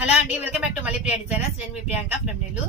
Hello అండి, welcome back to మళ్ళీ Priya designers. నేను మీ ప్రియాంక ఫ్రమ్ నెల్లూరు.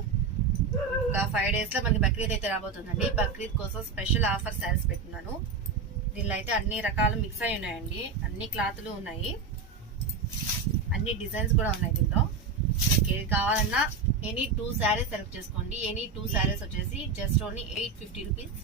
ఇంకా 5 days లో మనకి బక్రీద్ అయితే రాబోతుందండి. బక్రీద్ కోసం స్పెషల్ ఆఫర్ శారీస్ పెట్టున్నాను. దీనిలో అయితే అన్ని రకాలు మిక్స్ అయి ఉన్నాయండి. అన్ని క్లాత్లు ఉన్నాయి, అన్ని డిజైన్స్ కూడా ఉన్నాయి. దీంట్లో మీకు ఏది కావాలన్నా ఎనీ 2 శారీస్ సెలెక్ట్ చేసుకోండి. ఎనీ 2 శారీస్ వచ్చేసి జస్ట్ ఓన్లీ 850 రూపీస్.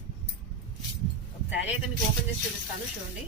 ఒక శారీ అయితే మీకు ఓపెన్ చేసి చూపిస్తాను, చూడండి.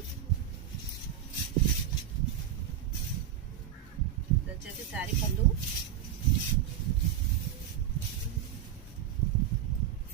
వచ్చేసి శారీ పళ్ళు,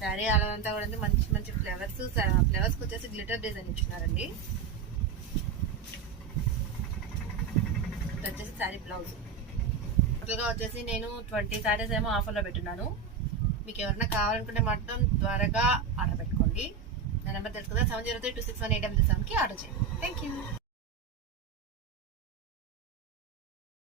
శారీ అలంతా కూడా మంచి మంచి ఫ్లవర్స్ వచ్చేసి గ్లిటర్ డిజైన్ ఇచ్చినారండి. వచ్చేసి శారీ బ్లౌజ్. టోటల్గా వచ్చేసి నేను 20 శారీస్ ఏమో ఆఫర్లో పెట్టున్నాను. మీకు ఎవరైనా కావాలనుకుంటే మాత్రం త్వరగా ఆర్డర్ పెట్టుకోండి. నా నెంబర్ తెలుసు కదా, 7032618737కి ఆర్డర్ చేయండి. Thank you.